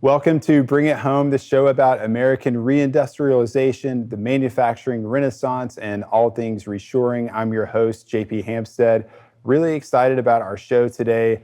Welcome to Bring It Home, the show about American reindustrialization, the manufacturing renaissance, and all things reshoring. I'm your host, JP Hampstead. Really excited about our show today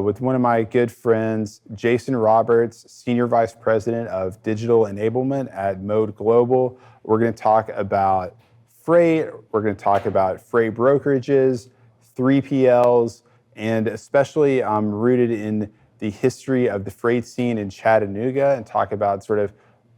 with one of my good friends, Jason Roberts, Senior Vice President of Digital Enablement at Mode Global. We're going to talk about freight, we're going to talk about freight brokerages, 3PLs, and especially rooted in the history of the freight scene in Chattanooga and talk about sort of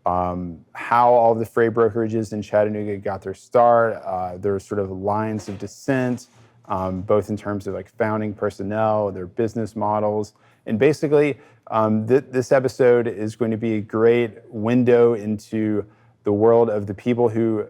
how all the freight brokerages in Chattanooga got their start, their sort of lines of descent, both in terms of like founding personnel, their business models. And basically, this episode is going to be a great window into the world of the people who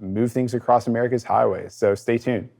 move things across America's highways. So stay tuned.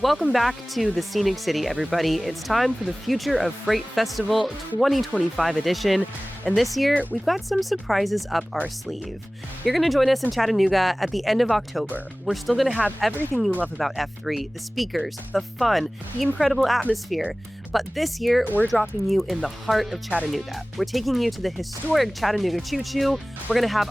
Welcome back to the Scenic City, everybody. It's time for the Future of Freight Festival 2025 edition. And this year, we've got some surprises up our sleeve. You're going to join us in Chattanooga at the end of October. We're still going to have everything you love about F3, the speakers, the fun, the incredible atmosphere. But this year, we're dropping you in the heart of Chattanooga. We're taking you to the historic Chattanooga Choo Choo. We're going to have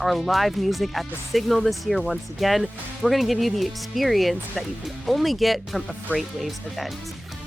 our live music at the Signal this year once again. We're going to give you the experience that you can only get from a FreightWaves event.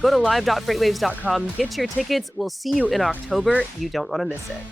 Go to live.freightwaves.com, get your tickets. We'll see you in October. You don't want to miss it.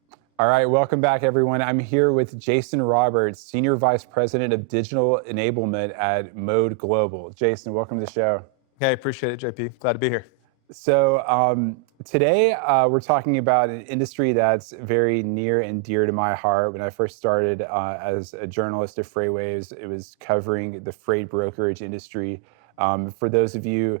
All right, welcome back, everyone. I'm here with Jason Roberts, Senior Vice President of Digital Enablement at Mode Global. Jason, welcome to the show. Hey, appreciate it, JP. Glad to be here. So today we're talking about an industry that's very near and dear to my heart. When I first started as a journalist at FreightWaves, it was covering the freight brokerage industry. For those of you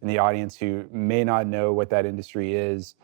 in the audience who may not know what that industry is,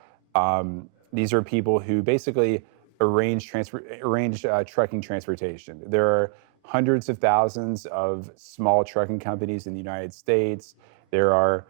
these are people who basically arrange trucking transportation. There are hundreds of thousands of small trucking companies in the United States. There are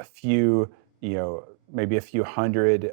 a few, maybe a few hundred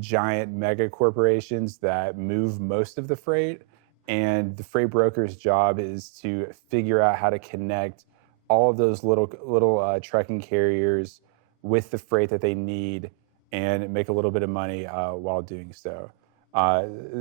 giant mega corporations that move most of the freight. And the freight broker's job is to figure out how to connect all of those little trucking carriers with the freight that they need and make a little bit of money while doing so.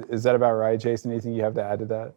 Is that about right, Jason? Anything you have to add to that?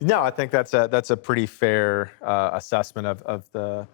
No, I think that's a pretty fair assessment of the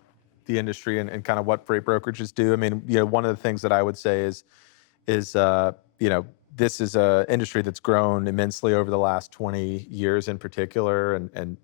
industry and kind of what freight brokerages do. I mean, one of the things that I would say is this is an industry that's grown immensely over the last 20 years in particular, and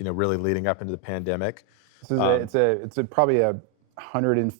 really leading up into the pandemic. It's probably a $115,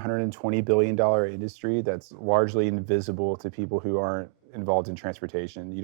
$120 billion industry that's largely invisible to people who aren't involved in transportation.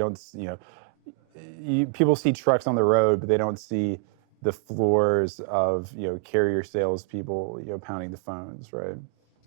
People see trucks on the road, but they don't see the floors of carrier salespeople pounding the phones, right?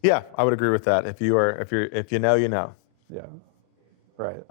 Yeah, I would agree with that. If you know, you know. Yeah, right.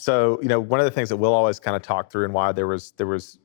So one of the things that we'll always kind of talk through and why there was this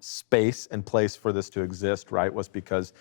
space and place for this to exist, right, was because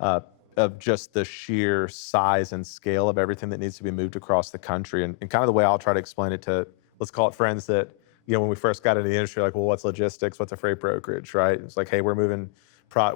of just the sheer size and scale of everything that needs to be moved across the country. And kind of the way I'll try to explain it to, let's call it friends that, when we first got into the industry, like, well, what's logistics? What's a freight brokerage, right? It's like, hey, we're moving,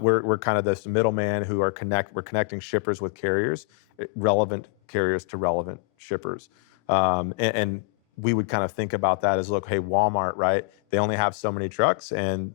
we're kind of this middleman who we're connecting shippers with carriers, relevant carriers to relevant shippers. And we would kind of think about that as, look, hey, Walmart, right? They only have so many trucks, and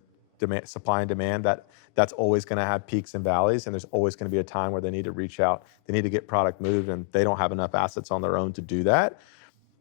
supply and demand, that's always going to have peaks and valleys, and there's always going to be a time where they need to reach out, they need to get product moved, and they don't have enough assets on their own to do that.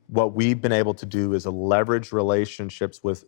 What we've been able to do is leverage relationships with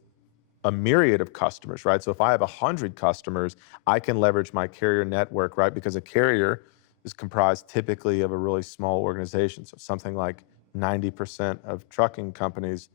a myriad of customers, right? So if I have 100 customers, I can leverage my carrier network, right? Because a carrier is comprised typically of a really small organization. So something like 90% of trucking companies,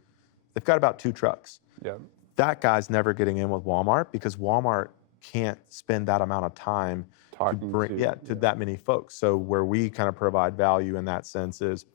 they've got about 2 trucks. Yeah. That guy's never getting in with Walmart because Walmart can't spend that amount of time to that many folks. So where we kind of provide value in that sense is,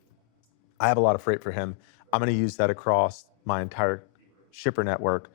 I have a lot of freight for him. I'm going to use that across my entire shipper network.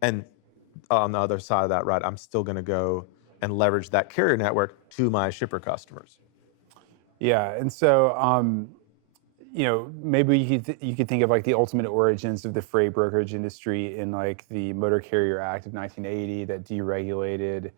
And on the other side of that, right, I'm still going to go and leverage that carrier network to my shipper customers. Yeah, and so maybe you could think of like the ultimate origins of the freight brokerage industry in like the Motor Carrier Act of 1980 that deregulated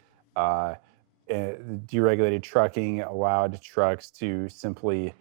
deregulated trucking allowed trucks to simply,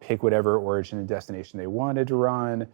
pick whatever origin and destination they wanted to run,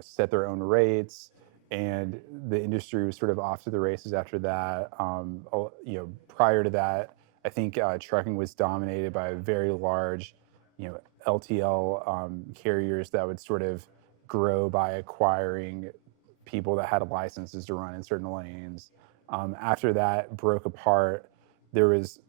set their own rates, and the industry was sort of off to the races after that. Prior to that, I think trucking was dominated by a very large, LTL carriers that would sort of grow by acquiring people that had licenses to run in certain lanes. After that broke apart, there was,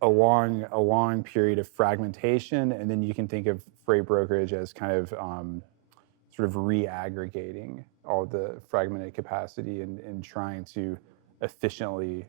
a long period of fragmentation, and then you can think of freight brokerage as kind of sort of re-aggregating all the fragmented capacity and trying to efficiently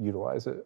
utilize it.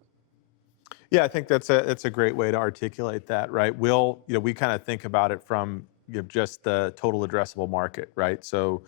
Yeah, I think it's a great way to articulate that, right? We kind of think about it from just the total addressable market, right? So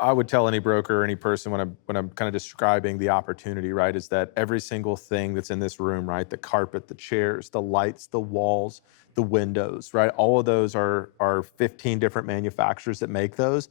I would tell any broker or any person when I'm kind of describing the opportunity, right, is that every single thing that's in this room, right, the carpet, the chairs, the lights, the walls, the windows, right, all of those are 15 different manufacturers that make those.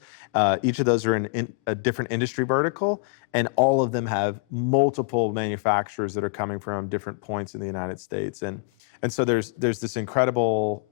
Each of those are in a different industry vertical, and all of them have multiple manufacturers that are coming from different points in the United States, and so there's this incredible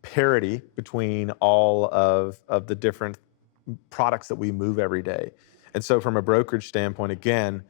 parity between all of the different products that we move every day. And so from a brokerage standpoint, again,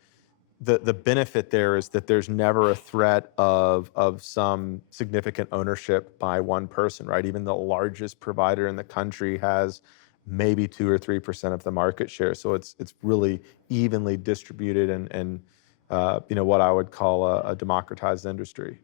the benefit there is that there's never a threat of some significant ownership by one person, right? Even the largest provider in the country has maybe 2 or 3% of the market share. So it's really evenly distributed and what I would call a democratized industry.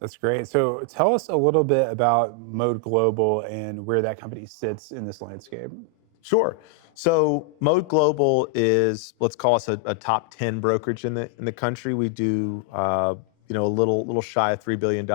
That's great. So tell us a little bit about Mode Global and where that company sits in this landscape. Sure. So Mode Global is, let's call us a top 10 brokerage in the country. We do a little shy of $3 billion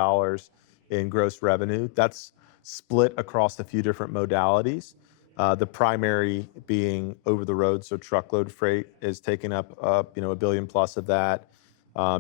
in gross revenue. That's split across a few different modalities. The primary being over the road, so truckload freight is taking up $1 billion plus of that.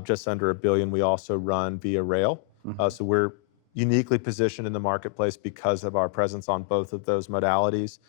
Just under $1 billion we also run via rail. So we're uniquely positioned in the marketplace because of our presence on both of those modalities.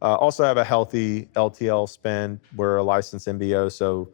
Also have a healthy LTL spend. We're a licensed MBO, so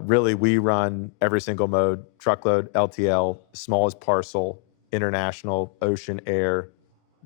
really we run every single mode: truckload, LTL, small as parcel, international, ocean, air.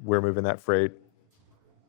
We're moving that freight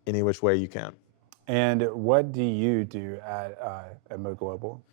any which way you can. And what do you do at Mode Global?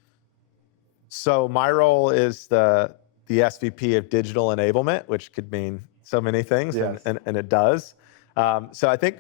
So my role is the SVP of Digital Enablement, which could mean so many things, Yes. and it does. So I think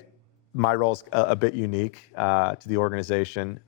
my role is a bit unique to the organization.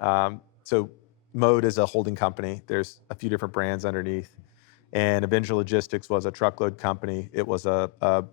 So Mode is a holding company. There's a few different brands underneath. And Avenger Logistics was a truckload company. It was a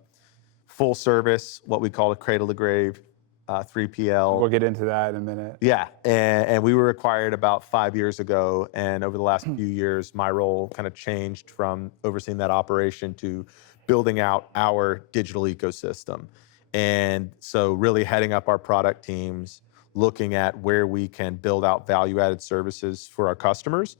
full service, what we call a cradle-to-grave, 3PL. We'll get into that in a minute. Yeah, and we were acquired about 5 years ago. And over the last few years, my role kind of changed from overseeing that operation to building out our digital ecosystem. And so really heading up our product teams, looking at where we can build out value-added services for our customers,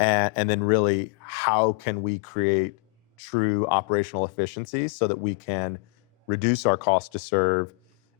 and then really how can we create true operational efficiencies so that we can reduce our cost to serve.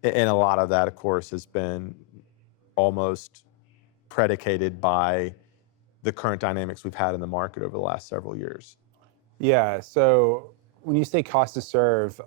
And a lot of that, of course, has been almost predicated by the current dynamics we've had in the market over the last several years. Yeah, so when you say cost to serve,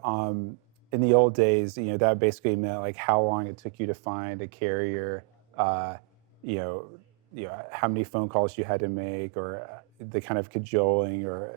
in the old days, that basically meant like how long it took you to find a carrier, how many phone calls you had to make, or the kind of cajoling, or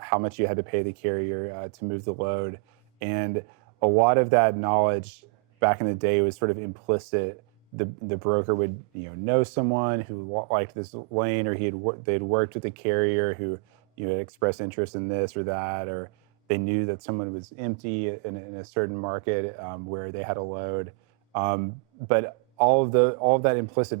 how much you had to pay the carrier to move the load. And a lot of that knowledge back in the day was sort of implicit. The broker would know someone who liked this lane, or they'd worked with a carrier who had expressed interest in this or that, or they knew that someone was empty in a certain market where they had a load. But all of that implicit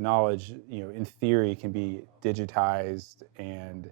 knowledge, in theory, can be digitized and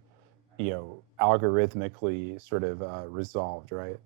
algorithmically sort of resolved, right?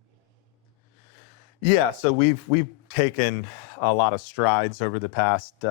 Yeah, so we've taken a lot of strides over the past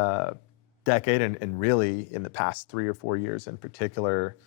decade, and really in the past 3 or 4 years in particular,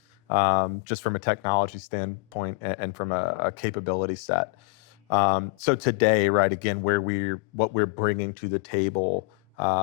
just from a technology standpoint and from a capability set. So today, right, again, what we're bringing to the table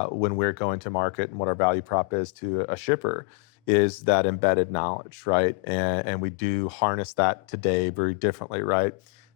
when we're going to market and what our value prop is to a shipper is that embedded knowledge, right? And we do harness that today very differently, right?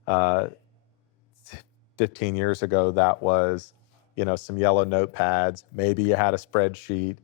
Uh, 15 years ago, that was, some yellow notepads. Maybe you had a spreadsheet.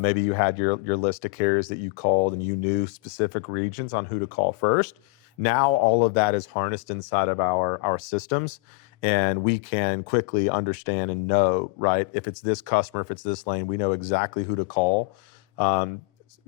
Maybe you had your list of carriers that you called and you knew specific regions on who to call first. Now all of that is harnessed inside of our systems, and we can quickly understand and know, right? If it's this customer, if it's this lane, we know exactly who to call.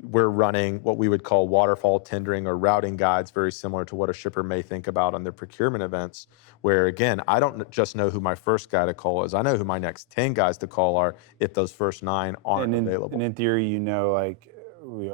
We're running what we would call waterfall tendering or routing guides, very similar to what a shipper may think about on their procurement events, where again, I don't just know who my first guy to call is, I know who my next 10 guys to call are if those first 9 aren't available. And in theory,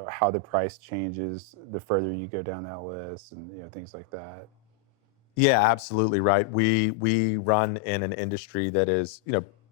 how the price changes the further you go down that list, and things like that. Yeah, absolutely right. We run in an industry that is,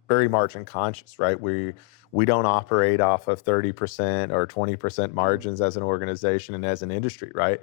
very margin conscious, right? We don't operate off of 30% or 20% margins as an organization and as an industry, right?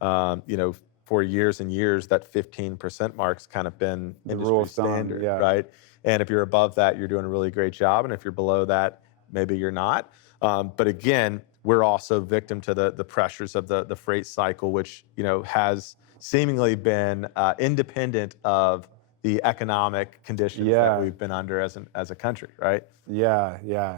For years and years, that 15% mark's kind of been The industry rule of thumb, standard, yeah. right? And if you're above that, you're doing a really great job. And if you're below that, maybe you're not. But again, we're also victim to the pressures of the freight cycle, which, has seemingly been independent of the economic conditions that we've been under as a country, right? Yeah.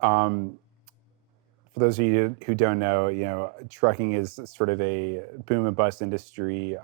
For those of you who don't know, trucking is sort of a boom and bust industry.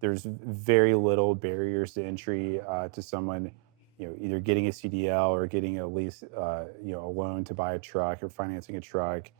There's very little barriers to entry to someone, either getting a CDL or getting a lease, a loan to buy a truck or financing a truck.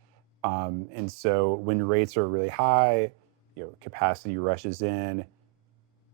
And so when rates are really high, capacity rushes in.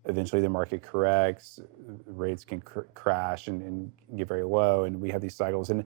Eventually, the market corrects. Rates can crash and get very low, and we have these cycles, and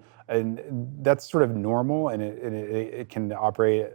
that's sort of normal, and it can operate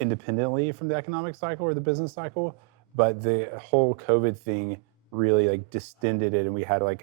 independently from the economic cycle or the business cycle. But the whole COVID thing really distended it, and we had a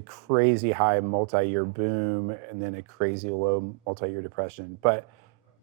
crazy high multi-year boom and then a crazy low multi-year depression. But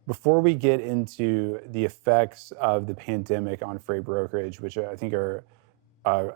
before we get into the effects of the pandemic on freight brokerage, which I think are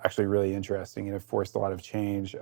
actually really interesting and have forced a lot of change,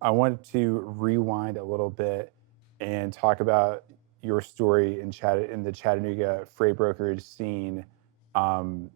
I want to rewind a little bit and talk about your story in the Chattanooga freight brokerage scene. Of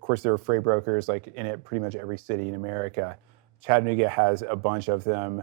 course, there are freight brokers in pretty much every city in America. Chattanooga has a bunch of them.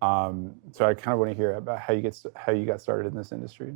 So I kind of want to hear about how you got started in this industry.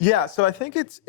Yeah, so I think it's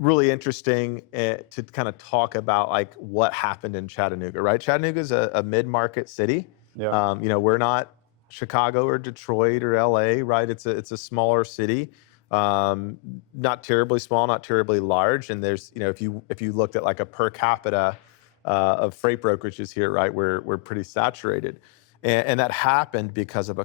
really interesting to kind of talk about what happened in Chattanooga, right? Chattanooga is a mid-market city. Yeah. We're not Chicago or Detroit or LA, right? It's a smaller city, not terribly small, not terribly large. And there's, if you looked at a per capita of freight brokerages here, right, we're pretty saturated. And that happened because of a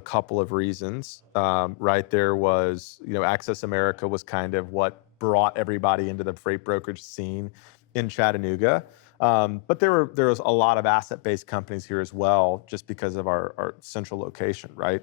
couple of reasons, right? There was, Access America was kind of what brought everybody into the freight brokerage scene in Chattanooga. But there was a lot of asset-based companies here as well, just because of our central location, right?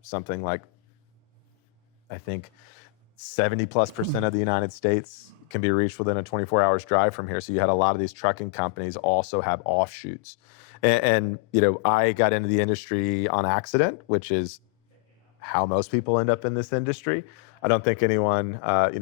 Something like, I think, 70+% of the United States can be reached within a 24 hours drive from here. So you had a lot of these trucking companies also have offshoots. And I got into the industry on accident, which is how most people end up in this industry. I don't think anyone,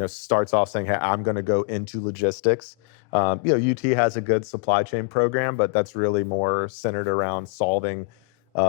starts off saying, hey, I'm going to go into logistics. UT has a good supply chain program, but that's really more centered around solving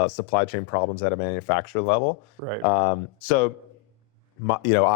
supply chain problems at a manufacturer level. Right. I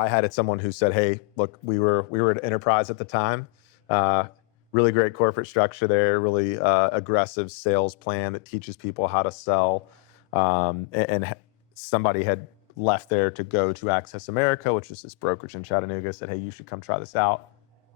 had someone who said, hey, look, we were at Enterprise at the time. Really great corporate structure there, really aggressive sales plan that teaches people how to sell. And somebody had left there to go to Access America, which is this brokerage in Chattanooga, said, hey, you should come try this out.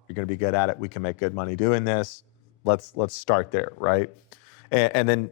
You're going to be good at it. We can make good money doing this. Let's start there, right? And then...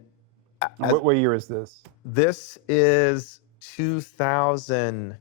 What year is this? This is 2010,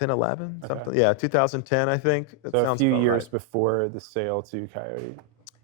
11, something. Okay. Yeah, 2010, I think. So a few years before the sale to Coyote.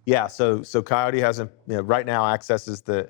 Yeah, so Coyote hasn't, right now Access is the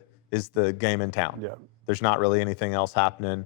game in town. Yeah. There's not really anything else happening.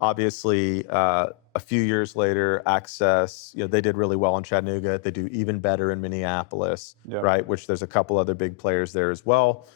Obviously, a few years later, Access, they did really well in Chattanooga. They do even better in Minneapolis, right? Which there's a couple other big players there as well.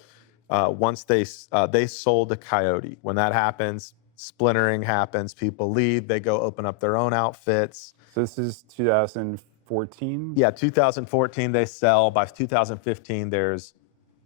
Once they sold to Coyote, when that happens, splintering happens, people leave, they go open up their own outfits. So this is 2014? Yeah, 2014 they sell. By 2015, there's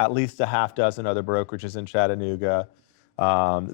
at least a half dozen other brokerages in Chattanooga.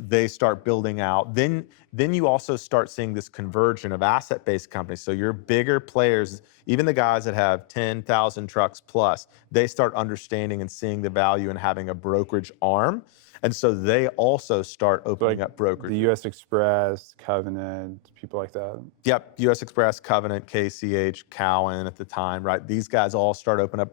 They start building out. Then you also start seeing this conversion of asset-based companies. So your bigger players, even the guys that have 10,000 trucks plus, they start understanding and seeing the value in having a brokerage arm. And so they also start opening up brokerage. The U.S. Express, Covenant, people like that. Yep, U.S. Express, Covenant, KCH, Cowan at the time, right? These guys all start opening up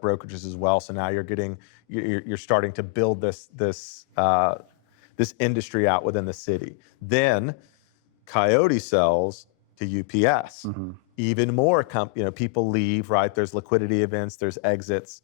brokerages as well. So now you're starting to build this industry out within the city. Then Coyote sells to UPS. Even more people leave, right? There's liquidity events, there's exits.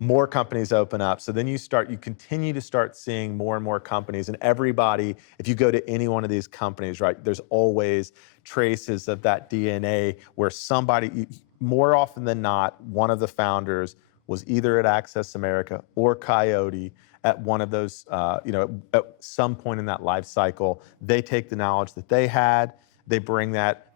More companies open up. So then you continue to start seeing more and more companies, and everybody, if you go to any one of these companies, right, there's always traces of that DNA where somebody, more often than not, one of the founders was either at Access America or Coyote at one of those, at some point in that life cycle. They take the knowledge that they had, they bring that,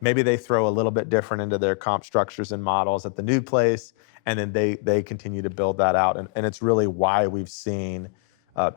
maybe they throw a little bit different into their comp structures and models at the new place, and then they continue to build that out. And it's really why we've seen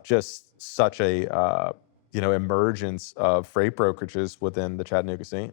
just such a emergence of freight brokerages within the Chattanooga scene.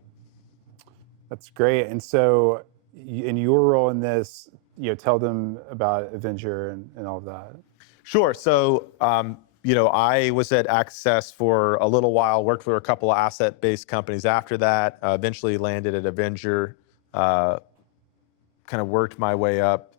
That's great. And so in your role in this, tell them about Avenger and all of that. Sure. So, I was at Access for a little while, worked for a couple of asset-based companies after that, eventually landed at Avenger, kind of worked my way up,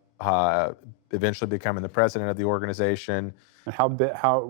eventually becoming the president of the organization. And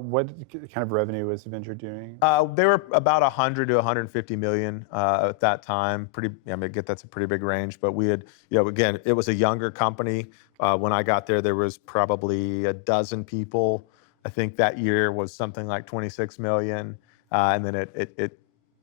what kind of revenue was Avenger doing? They were about 100 to 150 million at that time. That's a pretty big range, but we had, again, it was a younger company. When I got there, there was probably a dozen people. I think that year was something like 26 million. And then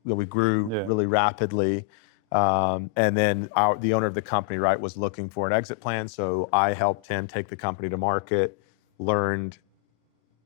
we grew really rapidly. And then the owner of the company, right, was looking for an exit plan. So I helped him take the company to market, learned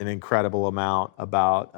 an incredible amount about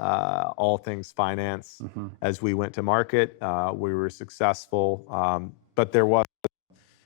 all things finance as we went to market. We were successful, but there was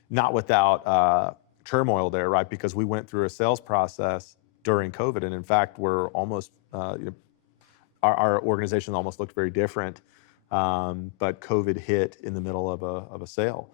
not without turmoil there, right? Because we went through a sales process during COVID. And in fact, we're almost, our organization almost looked very different. But COVID hit in the middle of a sale.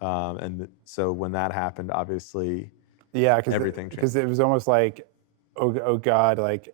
And so when that happened, obviously, everything changed. Because it was almost like, oh God, like,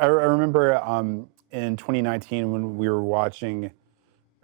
I remember in 2019 when we were watching,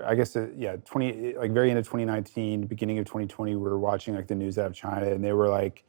I guess, very end of 2019, beginning of 2020, we were watching like the news out of China, and they were like,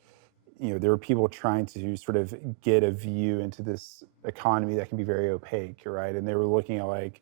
there were people trying to sort of get a view into this economy that can be very opaque, right? And they were looking at like,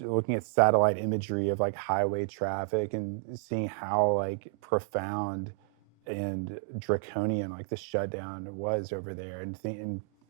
looking at satellite imagery of like highway traffic and seeing how like profound and draconian like the shutdown was over there, and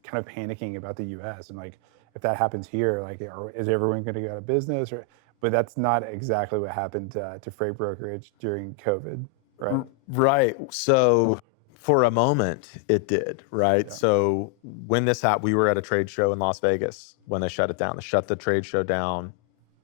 kind of panicking about the U.S. and like, if that happens here, like, is everyone going to go out of business? But that's not exactly what happened to freight brokerage during COVID, right? Right. So for a moment, it did, right? Yeah. So when this happened, we were at a trade show in Las Vegas when they shut it down. They shut the trade show down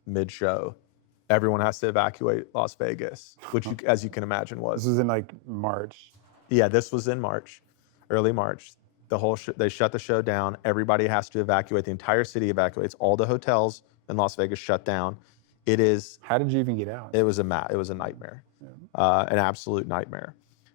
mid-show. Everyone has to evacuate Las Vegas, which, as you can imagine, was. This was in like March. Yeah, this was in March, early March. They shut the show down. Everybody has to evacuate. The entire city evacuates. All the hotels in Las Vegas shut down. It is. How did you even get out? It was a nightmare, an absolute nightmare.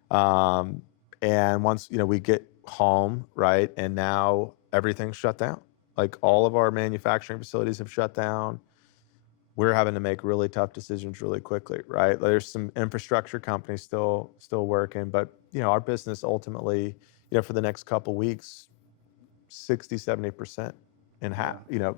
And once we get home, right, and now everything's shut down. Like all of our manufacturing facilities have shut down. We're having to make really tough decisions really quickly, right? There's some infrastructure companies still working, but our business ultimately, for the next couple weeks, 60, 70% in half,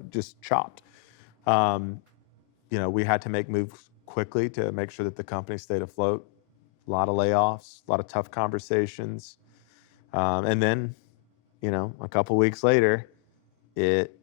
just chopped. We had to make moves quickly to make sure that the company stayed afloat. A lot of layoffs, a lot of tough conversations. And then, a couple weeks later, it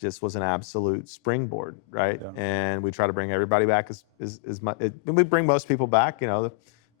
just was an absolute springboard, right? Yeah. And we try to bring everybody back as much. We bring most people back. There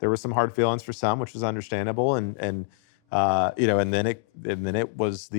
were some hard feelings for some, which was understandable, and then it was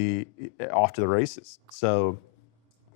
off to the races. So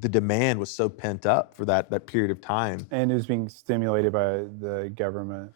the demand was so pent up for that period of time. And it was being stimulated by the government.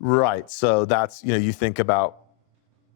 Right. So that's, you think about,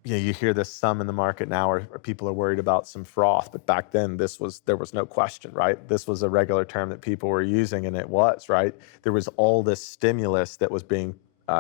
you hear this some in the market now where people are worried about some froth, but back then there was no question, right? This was a regular term that people were using, and it was, right? There was all this stimulus that was being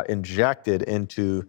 injected into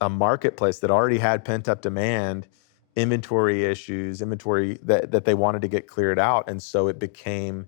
a marketplace that already had pent up demand, inventory issues, inventory that they wanted to get cleared out. And so it became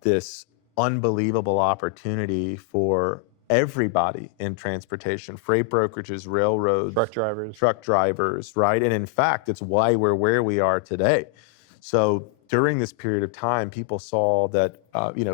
this unbelievable opportunity for everybody in transportation, freight brokerages, railroads, truck drivers, right? And in fact, it's why we're where we are today. So during this period of time, people saw that,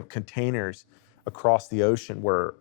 containers across the ocean were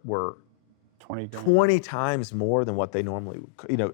20 times more than what they normally,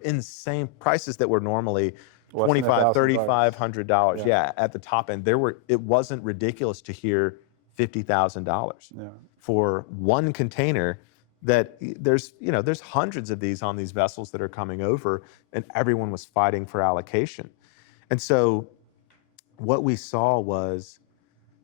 insane prices that were normally $2,500, $3,500. Yeah, at the top end. It wasn't ridiculous to hear $50,000 for one container. That there's hundreds of these on these vessels that are coming over, and everyone was fighting for allocation. And so what we saw was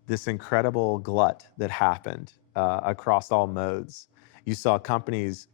this incredible glut that happened across all modes. You saw companies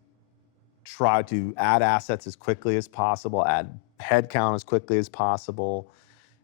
try to add assets as quickly as possible, add headcount as quickly as possible.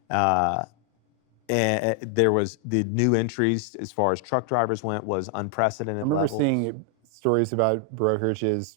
And there was the new entries as far as truck drivers went was unprecedented. I remember seeing stories about brokerages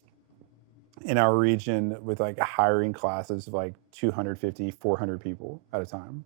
in our region with like hiring classes of like 250, 400 people at a time.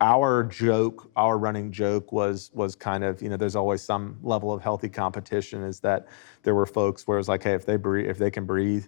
Our running joke was kind of, there's always some level of healthy competition, is that there were folks where it was like, hey, if they can breathe,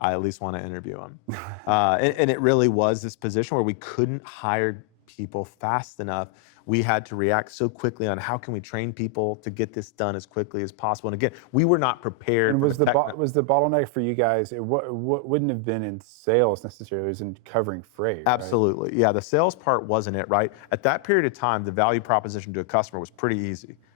I at least want to interview them. And it really was this position where we couldn't hire people fast enough. We had to react so quickly on how can we train people to get this done as quickly as possible. And again, we were not prepared. And was the bottleneck for you guys? It wouldn't have been in sales necessarily. It was in covering freight. Absolutely, right? Yeah. The sales part wasn't it, right? At that period of time, the value proposition to a customer was pretty easy.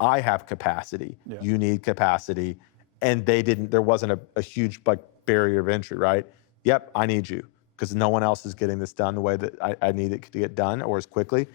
I have capacity. Yeah. You need capacity, and they didn't. There wasn't a huge barrier of entry, right? Yep, I need you because no one else is getting this done the way that I need it to get done or as quickly.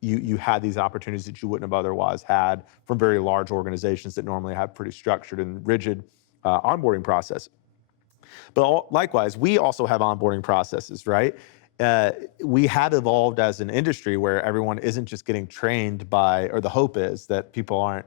You had these opportunities that you wouldn't have otherwise had from very large organizations that normally have pretty structured and rigid onboarding process. But likewise, we also have onboarding processes, right? We have evolved as an industry where everyone isn't just getting trained or the hope is that people aren't,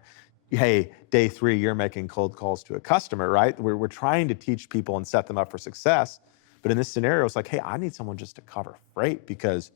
hey, day 3, you're making cold calls to a customer, right? We're trying to teach people and set them up for success. But in this scenario, it's like, hey, I need someone just to cover freight because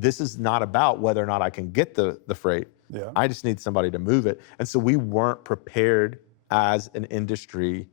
this is not about whether or not I can get the freight. Yeah. I just need somebody to move it. And so we weren't prepared as an industry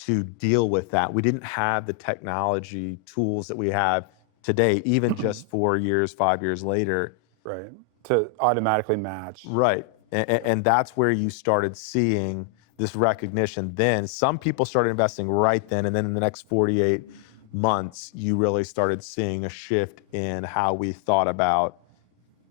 to deal with that. We didn't have the technology tools that we have today, even just 4 years, 5 years later. Right, to automatically match. Right, and that's where you started seeing this recognition then. Some people started investing right then, and then in the next 48 months, you really started seeing a shift in how we thought about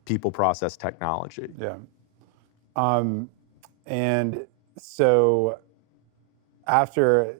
people, process, technology. Yeah. And so after,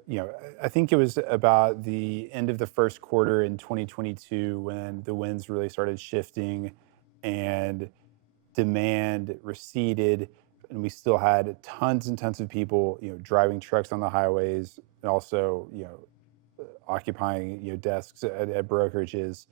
I think it was about the end of the first quarter in 2022 when the winds really started shifting and demand receded, and we still had tons and tons of people, driving trucks on the highways and also, occupying desks at brokerages.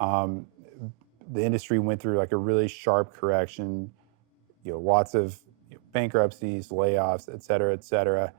The industry went through like a really sharp correction, lots of bankruptcies, layoffs, et cetera, et cetera.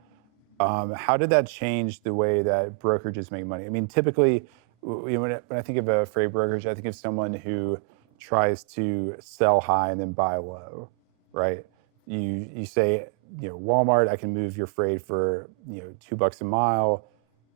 How did that change the way that brokerages make money? I mean, typically, when I think of a freight brokerage, I think of someone who tries to sell high and then buy low, right? You say, Walmart, I can move your freight for $2 a mile.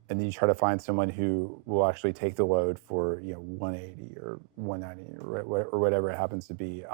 And then you try to find someone who will actually take the load for 180 or 190 or whatever it happens to be,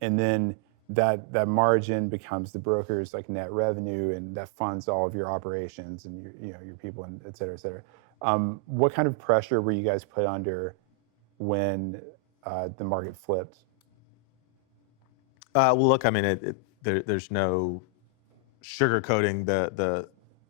and then that margin becomes the broker's like net revenue, and that funds all of your operations and your people and et cetera, et cetera. What kind of pressure were you guys put under when the market flipped? Well, look, I mean, there's no sugarcoating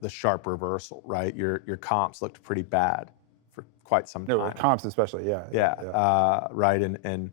the sharp reversal, right? Your comps looked pretty bad for quite some No, time. comps especially, Right, and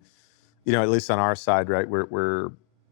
at least on our side, right, we're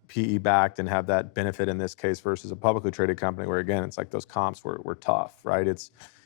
PE backed and have that benefit in this case versus a publicly traded company where, again, it's like those comps were tough, right?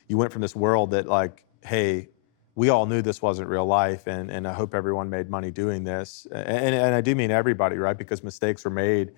You went from this world that like, hey, we all knew this wasn't real life, and I hope everyone made money doing this, and I do mean everybody, right? Because mistakes were made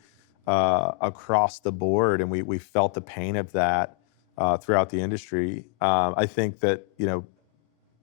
across the board, and we felt the pain of that throughout the industry. I think that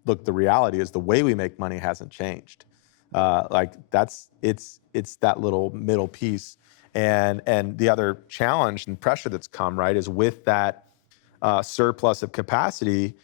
look, the reality is the way we make money hasn't changed. It's that little middle piece, and the other challenge and pressure that's come, right, is with that surplus of capacity.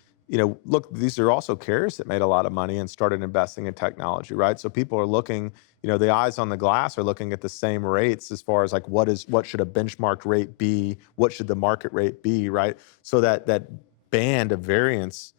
Look, these are also carriers that made a lot of money and started investing in technology, right? So people are looking, the eyes on the glass are looking at the same rates as far as like what should a benchmarked rate be, what should the market rate be, right? So that band of variance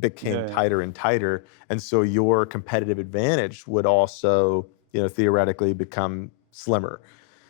became tighter and tighter, and so your competitive advantage would also, theoretically become slimmer.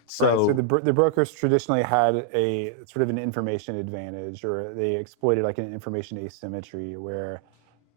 So the brokers traditionally had a sort of an information advantage, or they exploited like an information asymmetry where,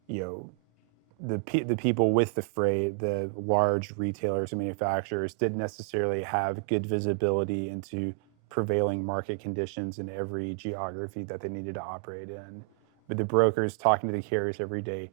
the people with the freight, the large retailers and manufacturers, didn't necessarily have good visibility into prevailing market conditions in every geography that they needed to operate in. But the brokers talking to the carriers every day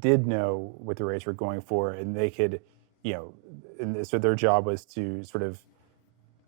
did know what the rates were going for, and they could, and so their job was to sort of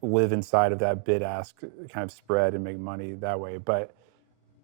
live inside of that bid-ask kind of spread and make money that way. But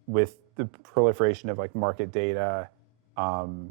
with the proliferation of like market data, other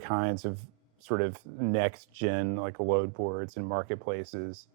kinds of sort of next gen like load boards and marketplaces,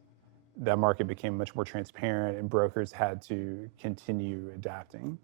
that market became much more transparent, and brokers had to continue adapting.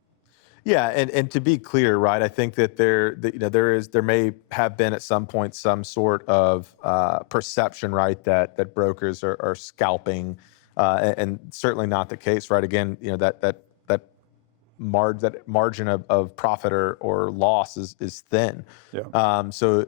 Yeah, and to be clear, right, I think that there may have been at some point some sort of perception, right, that brokers are scalping, and certainly not the case, right? Again, that margin of profit or loss is thin. Yeah. So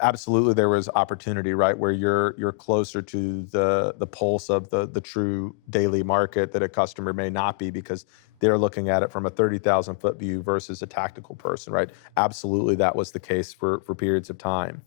absolutely, there was opportunity, right, where you're closer to the pulse of the true daily market that a customer may not be, because they're looking at it from a 30,000-foot view versus a tactical person, right? Absolutely, that was the case for periods of time.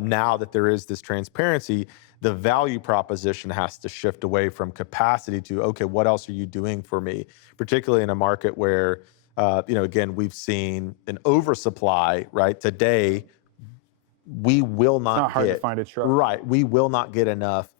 Now that there is this transparency, the value proposition has to shift away from capacity to, okay, what else are you doing for me? Particularly in a market where, again, we've seen an oversupply, right? Today, we will not It's not hard to find a truck. Right, we will not get enough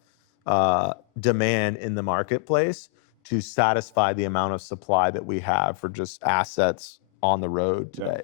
demand in the marketplace to satisfy the amount of supply that we have for just assets on the road today.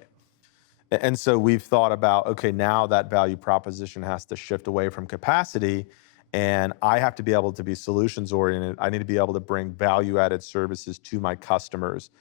Yeah. And so we've thought about, okay, now that value proposition has to shift away from capacity, and I have to be able to be solutions oriented. I need to be able to bring value added services to my customers.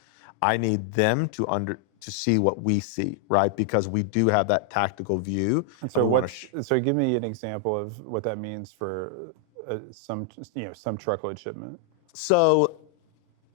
I need them to see what we see, right? Because we do have that tactical view. And so so give me an example of what that means for some truckload shipment. So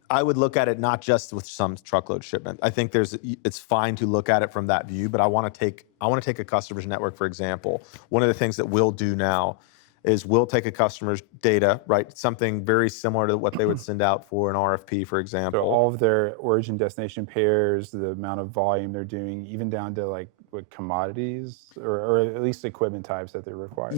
I would look at it not just with some truckload shipment. I think it's fine to look at it from that view, but I want to take a customer's network, for example. One of the things that we'll do now is we'll take a customer's data, right? Something very similar to what they would send out for an RFP, for example. So all of their origin destination pairs, the amount of volume they're doing, even down to like what commodities or at least equipment types that they're required.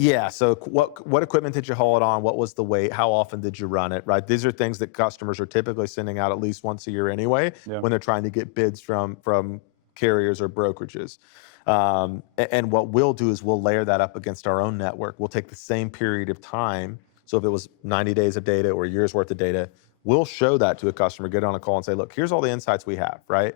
Yeah. So what equipment did you haul it on? What was the weight? How often did you run it? Right. These are things that customers are typically sending out at least once a year anyway, when they're trying to get bids from carriers or brokerages. And what we'll do is we'll layer that up against our own network. We'll take the same period of time. So if it was 90 days of data or a year's worth of data, we'll show that to a customer, get on a call and say, look, here's all the insights we have, right?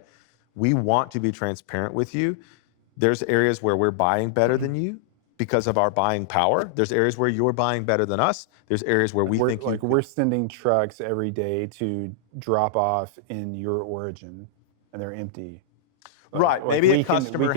We want to be transparent with you. There's areas where we're buying better than you because of our buying power. There's areas where you're buying better than us. There's areas where we're sending trucks every day to drop off in your origin and they're empty. Right. Maybe a customer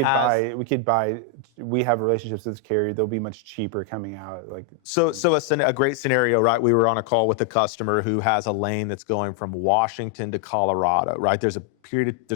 we have relationships with this carrier. They'll be much cheaper coming out. So a great scenario, right? We were on a call with a customer who has a lane that's going from Washington to Colorado, right? There's a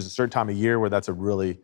certain time of year where that's a really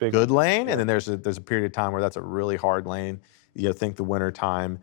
good lane. And then there's a period of time where that's a really hard lane. Think the winter time.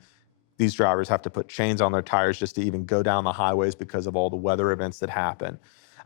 These drivers have to put chains on their tires just to even go down the highways because of all the weather events that happen.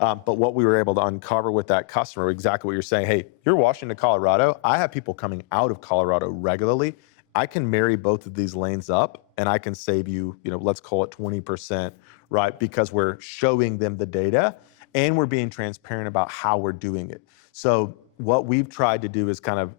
But what we were able to uncover with that customer, exactly what you're saying, hey, you're Washington, Colorado. I have people coming out of Colorado regularly. I can marry both of these lanes up and I can save you, let's call it 20%, right? Because we're showing them the data and we're being transparent about how we're doing it. So what we've tried to do is kind of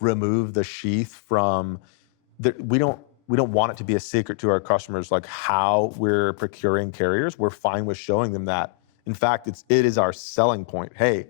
remove the sheath from we don't want it to be a secret to our customers, like how we're procuring carriers. We're fine with showing them that. In fact, it is our selling point. Hey,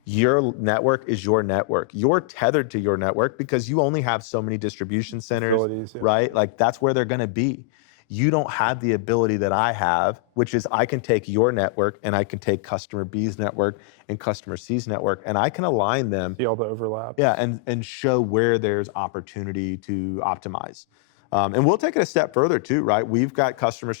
your network is your network. You're tethered to your network because you only have so many distribution centers, right? Like that's where they're going to be. You don't have the ability that I have, which is I can take your network and I can take customer B's network and customer C's network, and I can align them. See all the overlap. Yeah, and show where there's opportunity to optimize. And we'll take it a step further too, right? We've got customers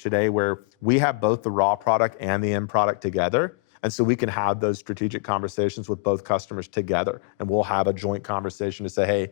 today where we have both the raw product and the end product together. And so we can have those strategic conversations with both customers together. And we'll have a joint conversation to say, hey,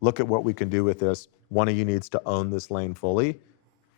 look at what we can do with this. One of you needs to own this lane fully.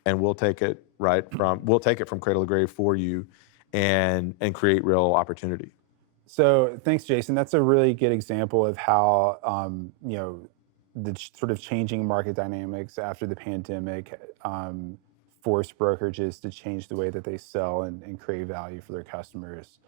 And we'll take it from cradle to grave for you and create real opportunity. So thanks, Jason. That's a really good example of how, the sort of changing market dynamics after the pandemic forced brokerages to change the way that they sell and create value for their customers.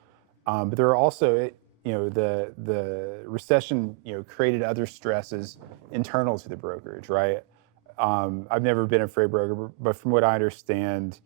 But there are also, the recession, created other stresses internal to the brokerage, right? I've never been a freight broker, but from what I understand,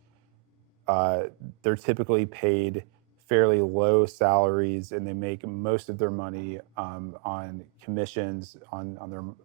they're typically paid fairly low salaries, and they make most of their money on commissions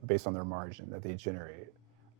based on their margin that they generate.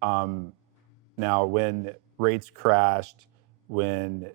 Now, when rates crashed, when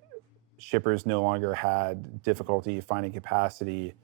shippers no longer had difficulty finding capacity,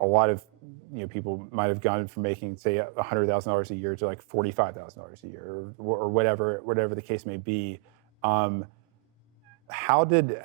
a lot of people might have gone from making, say, $100,000 a year to like $45,000 a year, or whatever the case may be. How did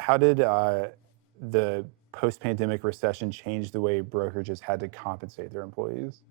the post-pandemic recession change the way brokerages had to compensate their employees?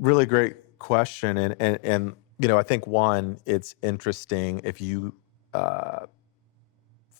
Really great question, and I think one, it's interesting if you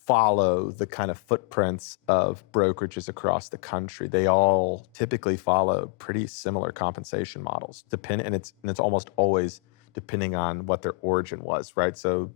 follow the kind of footprints of brokerages across the country. They all typically follow pretty similar compensation models, and it's almost always depending on what their origin was, right? So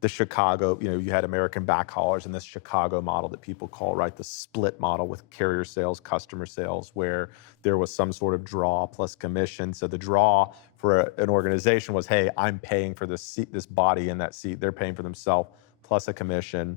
the Chicago, you had American backhaulers and this Chicago model that people call, right, the split model with carrier sales, customer sales, where there was some sort of draw plus commission. So the draw for an organization was, hey, I'm paying for this seat, this body in that seat. They're paying for themselves plus a commission.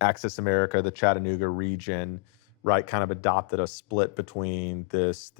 Access America, the Chattanooga region, right, kind of adopted a split between this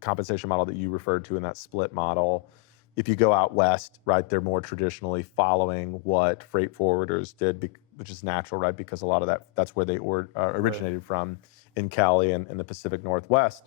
compensation model that you referred to in that split model. If you go out west, right, they're more traditionally following what freight forwarders did, which is natural, right, because a lot of that's where they originated from in Cali and in the Pacific Northwest.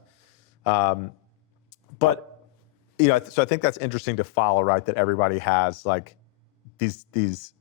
But so I think that's interesting to follow, right, that everybody has like these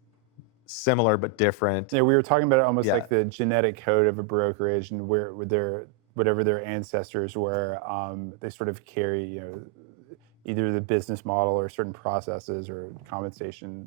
similar but different. Yeah, we were talking about it almost like the genetic code of a brokerage, and whatever their ancestors were, they sort of carry, either the business model or certain processes or compensation.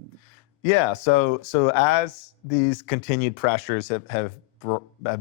Yeah. So as these continued pressures have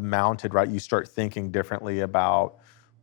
mounted, right, you start thinking differently about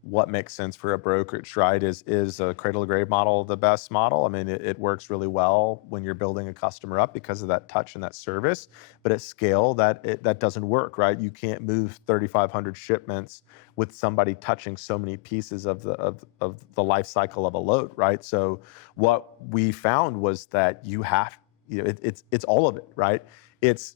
what makes sense for a brokerage, right? Is a cradle-to-grave model the best model? I mean, it works really well when you're building a customer up because of that touch and that service, but at scale, that doesn't work, right? You can't move 3,500 shipments with somebody touching so many pieces of the life cycle of a load, right? So what we found was that you have, it's all of it, right? It's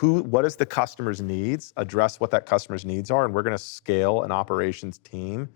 what is the customer's needs, address what that customer's needs are, and we're going to scale an operations team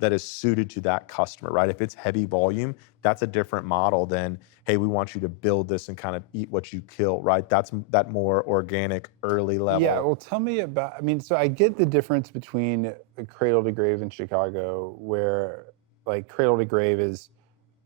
that is suited to that customer, right? If it's heavy volume, that's a different model than, hey, we want you to build this and kind of eat what you kill, right? That's that more organic, early level. Yeah, well, tell me about, so I get the difference between cradle to grave in Chicago, where like cradle to grave is,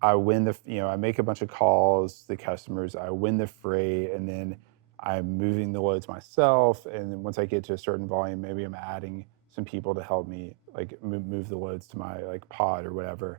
I win I make a bunch of calls to customers, I win the freight, and then I'm moving the loads myself. And then once I get to a certain volume, maybe I'm adding some people to help me like move the loads to my like pod or whatever.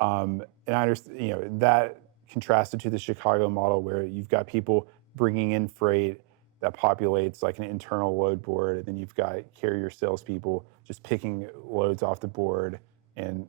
And I understand, that contrasted to the Chicago model where you've got people bringing in freight, that populates like an internal load board, and then you've got carrier salespeople just picking loads off the board and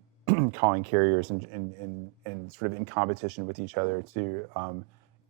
calling carriers and sort of in competition with each other to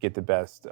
get the best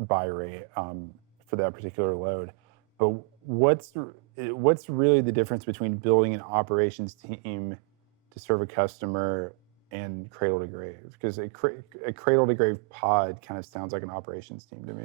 buy rate for that particular load. But what's really the difference between building an operations team to serve a customer and cradle to grave? Because a cradle to grave pod kind of sounds like an operations team to me.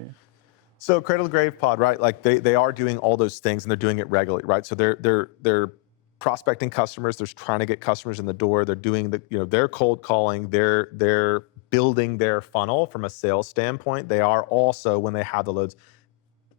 So cradle to grave pod, right? Like they are doing all those things and they're doing it regularly, right? So they're prospecting customers. They're trying to get customers in the door. They're doing they're cold calling. They're building their funnel from a sales standpoint. They are also, when they have the loads,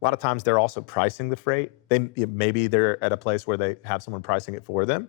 a lot of times they're also pricing the freight. Maybe they're at a place where they have someone pricing it for them,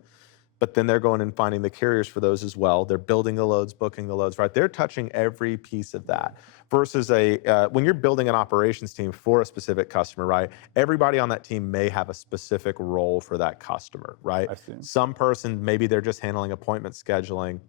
but then they're going and finding the carriers for those as well. They're building the loads, booking the loads, right? They're touching every piece of that. Versus when you're building an operations team for a specific customer, right? Everybody on that team may have a specific role for that customer, right? I see. Some person, maybe they're just handling appointment scheduling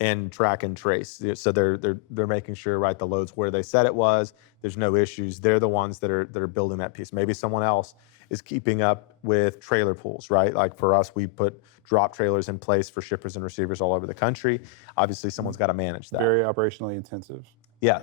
and track and trace. So they're making sure, right, the load's where they said it was. There's no issues. They're the ones that are building that piece. Maybe someone else is keeping up with trailer pools, right? Like for us, we put drop trailers in place for shippers and receivers all over the country. Obviously, someone's got to manage that. Very operationally intensive. Yeah,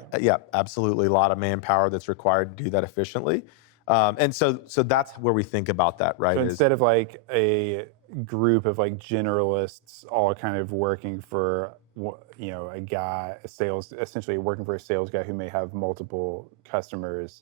absolutely. A lot of manpower that's required to do that efficiently. And so that's where we think about that, right? So instead of like a group of like generalists all kind of working for a guy, essentially working for a sales guy who may have multiple customers,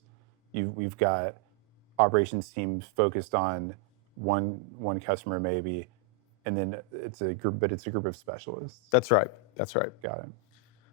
we've got operations teams focused on one customer maybe, and then it's a group of specialists. That's right. Got it.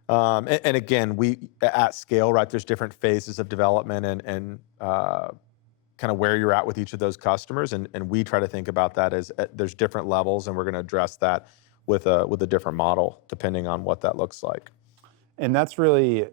And again, we at scale, right? There's different phases of development and kind of where you're at with each of those customers, and we try to think about that as there's different levels, and we're going to address that with a different model depending on what that looks like. And that's really,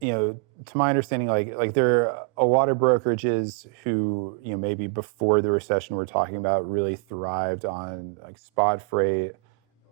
to my understanding, like there are a lot of brokerages who, maybe before the recession we're talking about, really thrived on like spot freight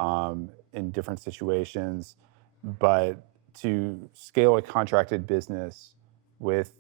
in different situations. But to scale a contracted business with,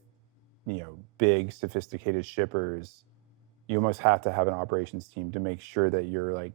big sophisticated shippers, you almost have to have an operations team to make sure that you're like,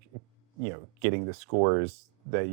getting the scores that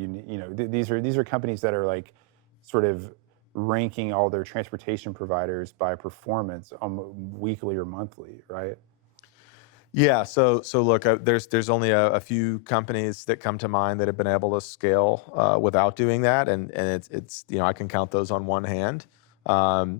these are companies that are like sort of ranking all their transportation providers by performance weekly or monthly, right? Yeah. So look, there's only a few companies that come to mind that have been able to scale without doing that, and it's I can count those on one hand.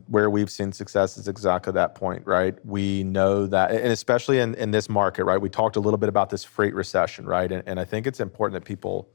Where we've seen success is exactly that point, right? We know that, and especially in this market, right? We talked a little bit about this freight recession, right? And I think it's important that people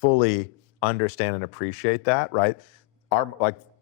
fully understand and appreciate that, right?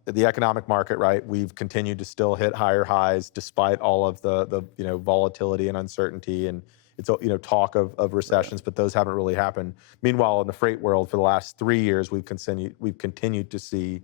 The economic market, right? We've continued to still hit higher highs despite all of the volatility and uncertainty, and it's talk of recessions, but those haven't really happened. Meanwhile, in the freight world, for the last 3 years, we've continued to see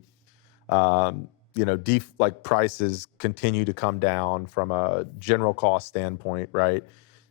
prices continue to come down from a general cost standpoint, right?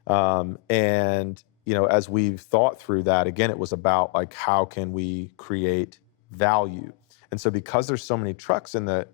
And as we've thought through that, again, it was about like how can we create value. And so because there's so many trucks in the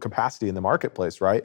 capacity in the marketplace, right?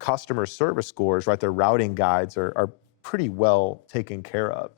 Customer service scores, right? Their routing guides are pretty well taken care of.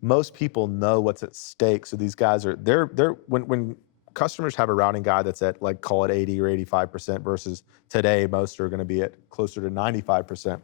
Most people know what's at stake. So these guys when customers have a routing guide that's at like call it 80 or 85% versus today, most are going to be at closer to 95%.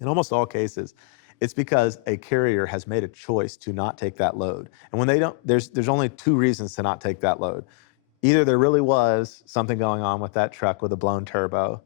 In almost all cases, it's because a carrier has made a choice to not take that load. And when they don't, there's only two reasons to not take that load. Either there really was something going on with that truck with a blown turbo,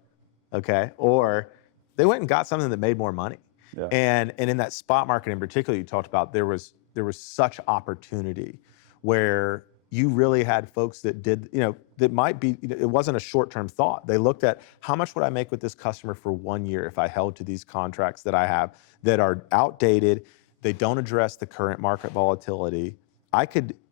okay? Or they went and got something that made more money. Yeah. And in that spot market in particular you talked about, there was such opportunity where you really had folks that did, that might be, it wasn't a short-term thought. They looked at how much would I make with this customer for 1 year if I held to these contracts that I have that are outdated, they don't address the current market volatility. I could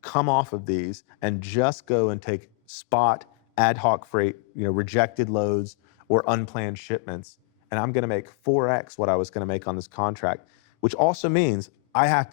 come off of these and just go and take spot ad hoc freight, rejected loads or unplanned shipments, and I'm going to make 4x what I was going to make on this contract, which also means I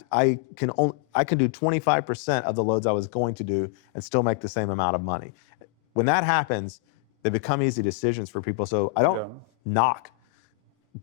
can do 25% of the loads I was going to do and still make the same amount of money. When that happens, They become easy decisions for people. So I don't knock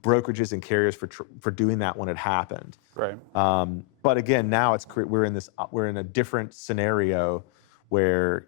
brokerages and carriers for doing that when it happened. Right. But again, now we're in a different scenario where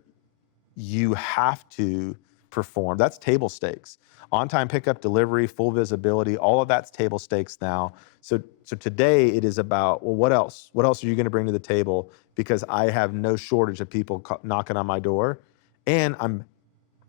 you have to perform. That's table stakes. On-time pickup, delivery, full visibility, all of that's table stakes now. So today it is about, well, what else? What else are you going to bring to the table? Because I have no shortage of people knocking on my door, and I'm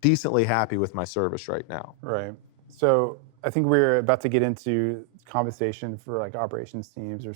decently happy with my service right now. Right. So I think we're about to get into compensation for like operations teams or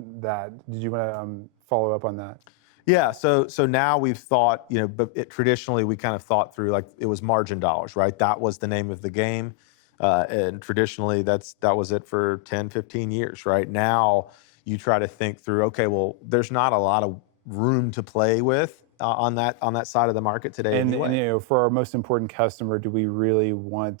that. Did you want to follow up on that? Yeah, so now we've thought, but traditionally we kind of thought through like it was margin dollars, right? That was the name of the game. And traditionally that was it for 10, 15 years, right? Now you try to think through, okay, well, there's not a lot of room to play with on that side of the market today. And, anyway. and for our most important customer, do we really want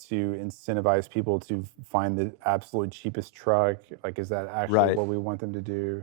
to incentivize people to find the absolute cheapest truck? Like, is that actually what we want them to do?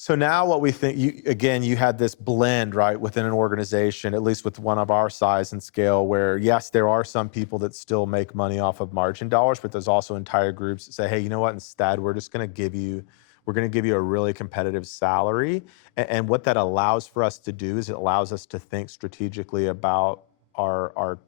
So now what we think, you had this blend, right, within an organization, at least with one of our size and scale, where yes, there are some people that still make money off of margin dollars, but there's also entire groups that say, hey, you know what, instead, we're going to give you a really competitive salary. And what that allows for us to do is it allows us to think strategically about our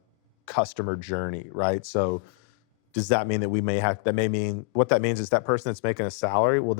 customer journey, right? So does that mean that what that means is that person that's making a salary, well,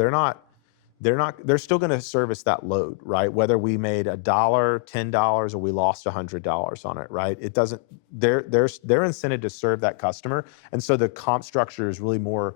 they're still going to service that load, right? Whether we made $1, $10, or we lost $100 on it, right? It doesn't, they're incented to serve that customer. And so the comp structure is really more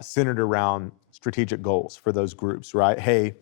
centered around strategic goals for those groups, right? Hey,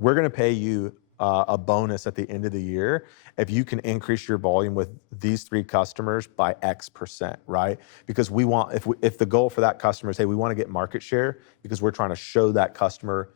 we're going to pay you a bonus at the end of the year if you can increase your volume with these 3 customers by X%, right? Because we want, if the goal for that customer is, hey, we want to get market share because we're trying to show that customer,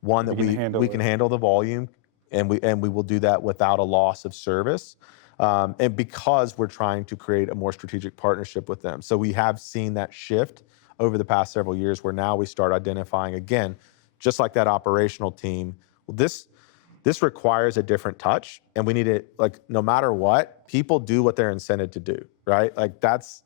one, that we can handle the volume, and we will do that without a loss of service, and because we're trying to create a more strategic partnership with them. So we have seen that shift over the past several years, where now we start identifying, again, just like that operational team, well, this requires a different touch, and we need it, like, no matter what, people do what they're incented to do, right? Like that's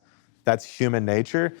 human nature.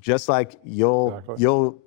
Just like you'll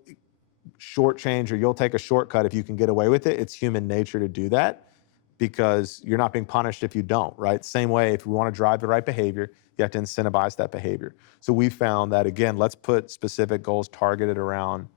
shortchange or you'll take a shortcut if you can get away with it. It's human nature to do that because you're not being punished if you don't, right? Same way, if we want to drive the right behavior, you have to incentivize that behavior. So we found that, again, let's put specific goals targeted around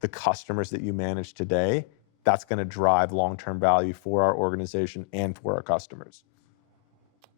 the customers that you manage today. That's going to drive long-term value for our organization and for our customers.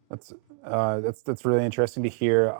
That's really interesting to hear.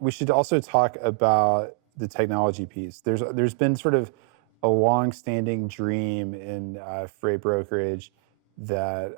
We should also talk about the technology piece. There's been sort of a long-standing dream in freight brokerage that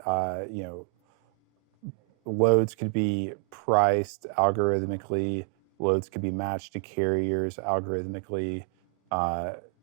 loads could be priced algorithmically, loads could be matched to carriers algorithmically,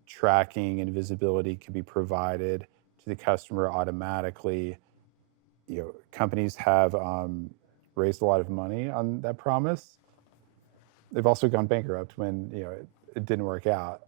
tracking and visibility could be provided to the customer automatically. Companies have raised a lot of money on that promise. They've also gone bankrupt when it didn't work out.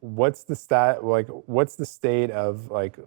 What's the state of like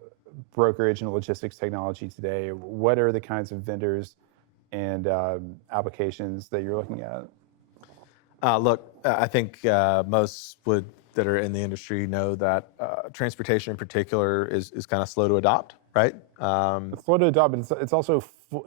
brokerage and logistics technology today? What are the kinds of vendors and applications that you're looking at? Look, I think most that are in the industry know that transportation in particular is kind of slow to adopt, right? It's slow to adopt, but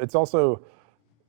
it's also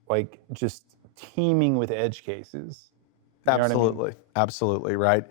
like just teeming with edge cases. Absolutely, right.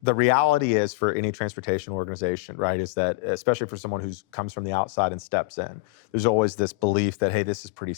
The reality is, for any transportation organization, right, is that, especially for someone who comes from the outside and steps in, there's always this belief that, hey, this is pretty,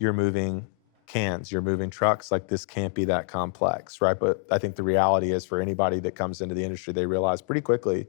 you're moving cans, you're moving trucks, like this can't be that complex, right? But I think the reality is, for anybody that comes into the industry, they realize pretty quickly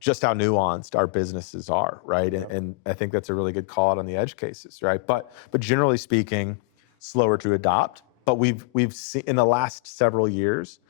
just how nuanced our businesses are, right? And I think that's a really good call out on the edge cases, right? But generally speaking, slower to adopt. But we've seen in the last several years,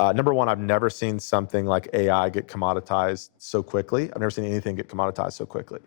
number one, I've never seen something like AI get commoditized so quickly. I've never seen anything get commoditized so quickly.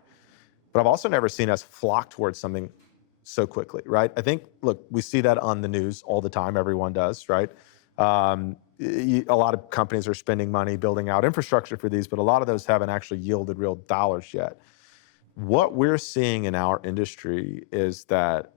But I've also never seen us flock towards something so quickly, right? I think, look, we see that on the news all the time. Everyone does, right? A lot of companies are spending money building out infrastructure for these, but a lot of those haven't actually yielded real dollars yet. What we're seeing in our industry is that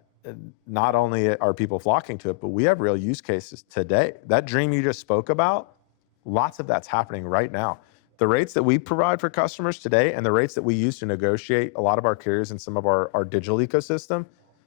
not only are people flocking to it, but we have real use cases today. That dream you just spoke about, lots of that's happening right now. The rates that we provide for customers today and the rates that we use to negotiate a lot of our carriers and some of our digital ecosystem,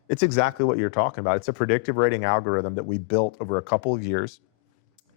it's exactly what you're talking about. It's a predictive rating algorithm that we built over a couple of years,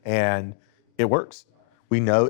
and it works. We know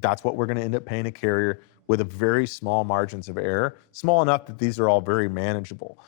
that's what we're going to end up paying a carrier with a very small margins of error, small enough that these are all very manageable.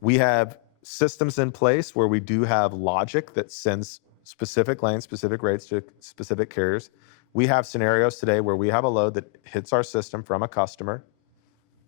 We have systems in place where we do have logic that sends specific lanes, specific rates to specific carriers. We have scenarios today where we have a load that hits our system from a customer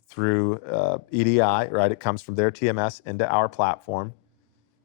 through EDI, right? It comes from their TMS into our platform.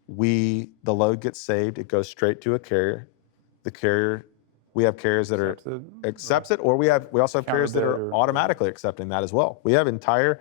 The load gets saved, it goes straight to a carrier. The carrier, we have carriers that accepts it, or we also have carriers that are automatically accepting that as well. We have entire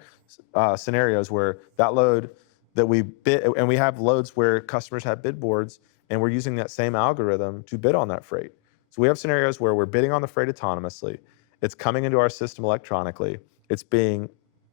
scenarios where that load that we bid, and we have loads where customers have bid boards, and we're using that same algorithm to bid on that freight. So we have scenarios where we're bidding on the freight autonomously. It's coming into our system electronically. It's being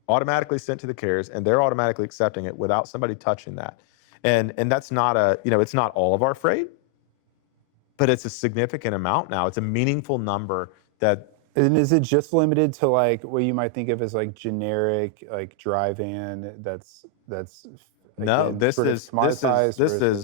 automatically sent to the carriers, and they're automatically accepting it without somebody touching that. And that's not it's not all of our freight, but it's a significant amount now. It's a meaningful number that. And is it just limited to like what you might think of as like generic like dry van that's no, again, this is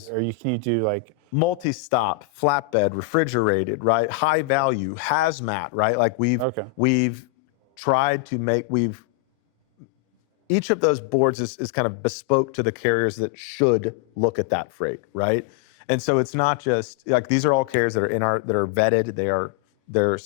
or can you do like multi-stop, flatbed, refrigerated, right? High value, hazmat, right? Like we've tried to each of those boards is kind of bespoke to the carriers that should look at that freight, right? And so it's not just like these are all carriers that are that are vetted. They're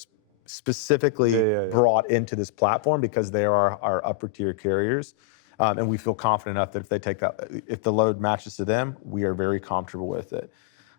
specifically brought into this platform because they are our upper tier carriers. And we feel confident enough that if they take if the load matches to them, we are very comfortable with it.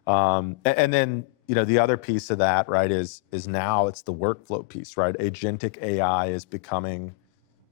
And then, the other piece of that, right, is now it's the workflow piece, right? Agentic AI is becoming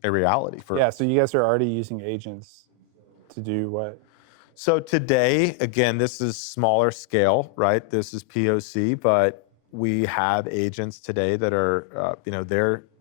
a reality so you guys are already using agents to do what? So today, again, this is smaller scale, right? This is POC, but we have agents today that are,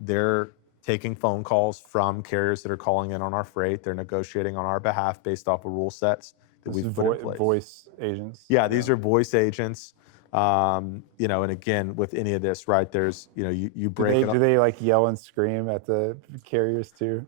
they're taking phone calls from carriers that are calling in on our freight. They're negotiating on our behalf based off of rule sets that we've put in place. Voice agents? Yeah, these are voice agents. And again, with any of this, right, there's, you break it up. Do they like yell and scream at the carriers too?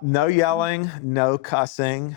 No yelling, no cussing.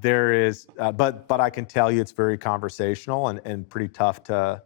There is, but I can tell you it's very conversational and pretty tough to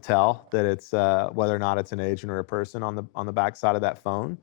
tell that it's whether or not it's an agent or a person on the back side of that phone.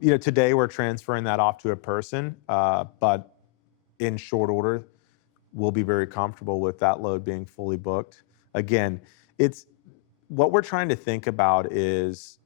Today we're transferring that off to a person, but in short order, we'll be very comfortable with that load being fully booked. Again, it's what we're trying to think about is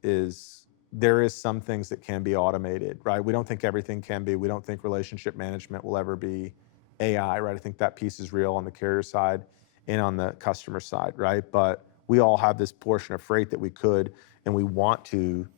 there is some things that can be automated, right? We don't think everything can be. We don't think relationship management will ever be AI, right? I think that piece is real on the carrier side and on the customer side, right? But we all have this portion of freight that we could and we want to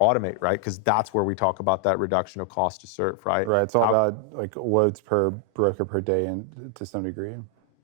automate, right? Because that's where we talk about that reduction of cost to serve, right? Right. It's all about like loads per broker per day, and to some degree.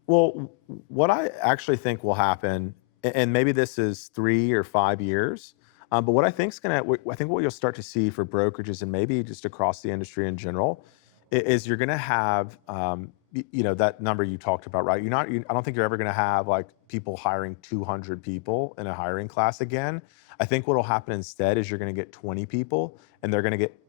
Well, what I actually think will happen, and maybe this is 3 or 5 years, but what I think what you'll start to see for brokerages and maybe just across the industry in general, is you're going to have, that number you talked about, right? I don't think you're ever going to have like people hiring 200 people in a hiring class again. I think what will happen instead is you're going to get 20 people, and they're going to get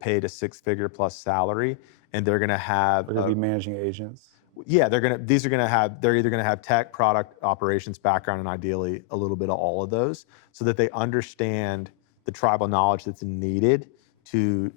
paid a 6-figure plus salary, and they're going to have. They're going to be managing agents. Yeah, they're either going to have tech, product, operations background, and ideally a little bit of all of those, so that they understand the tribal knowledge that's needed to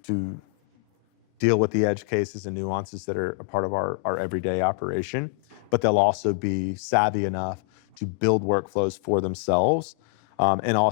deal with the edge cases and nuances that are a part of our everyday operation. But they'll also be savvy enough to build workflows for themselves, and I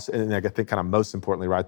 think kind of most importantly, right?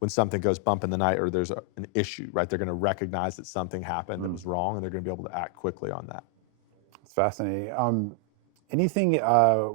When something goes bump in the night or there's an issue, right? They're going to recognize that something happened that was wrong, and they're going to be able to act quickly on that. It's fascinating. Anything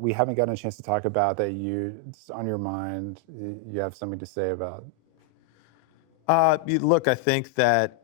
we haven't gotten a chance to talk about that it's on your mind, you have something to say about? Look, I think that,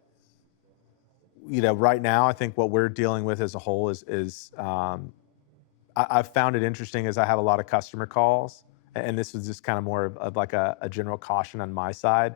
right now, I think what we're dealing with as a whole is I've found it interesting as I have a lot of customer calls, and this was just kind of more of like a general caution on my side.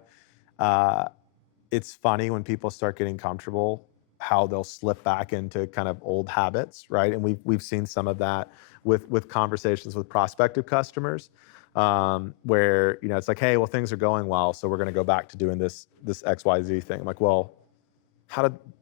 It's funny when people start getting comfortable how they'll slip back into kind of old habits, right? And we've seen some of that with conversations with prospective customers, where it's like, hey, well, things are going well, so we're going to go back to doing this XYZ thing. I'm like, well,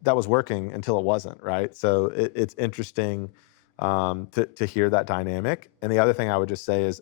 that was working until it wasn't, right? So it's interesting to hear that dynamic. And the other thing I would just say is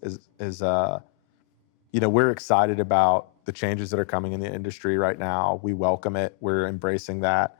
we're excited about the changes that are coming in the industry right now. We welcome it. We're embracing that.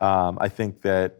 I think that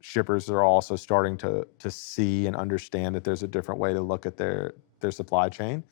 shippers are also starting to see and understand that there's a different way to look at their supply chain.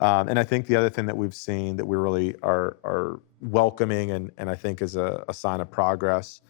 And I think the other thing that we've seen that we really are welcoming and I think is a sign of progress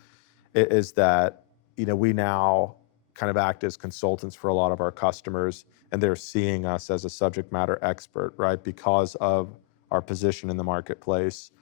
is that we now kind of act as consultants for a lot of our customers, and they're seeing us as a subject matter expert, right? Because of our position in the marketplace.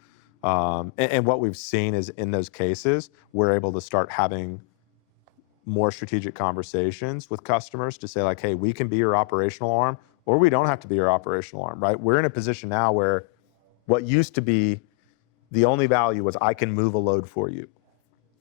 And what we've seen is in those cases, we're able to start having more strategic conversations with customers to say like, hey, we can be your operational arm, or we don't have to be your operational arm, right? We're in a position now where what used to be the only value was I can move a load for you.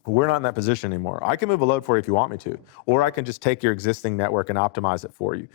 We're not in that position anymore. I can move a load for you if you want me to, or I can just take your existing network and optimize it for you.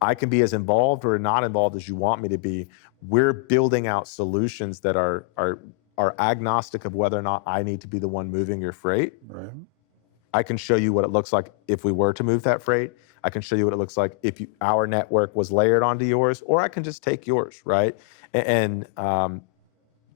I can be as involved or not involved as you want me to be. We're building out solutions that are agnostic of whether or not I need to be the one moving your freight. Right. I can show you what it looks like if we were to move that freight. I can show you what it looks like if our network was layered onto yours, or I can just take yours, right? And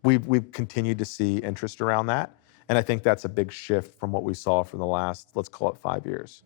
we've continued to see interest around that. And I think that's a big shift from what we saw from the last, let's call it 5 years.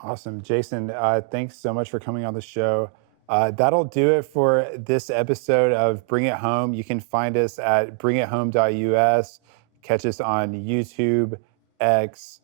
Awesome. Jason, thanks so much for coming on the show. That'll do it for this episode of Bring It Home. You can find us at bringithome.us. Catch us on YouTube, X,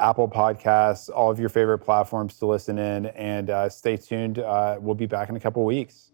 Apple Podcasts, all of your favorite platforms to listen in. And stay tuned. We'll be back in a couple weeks.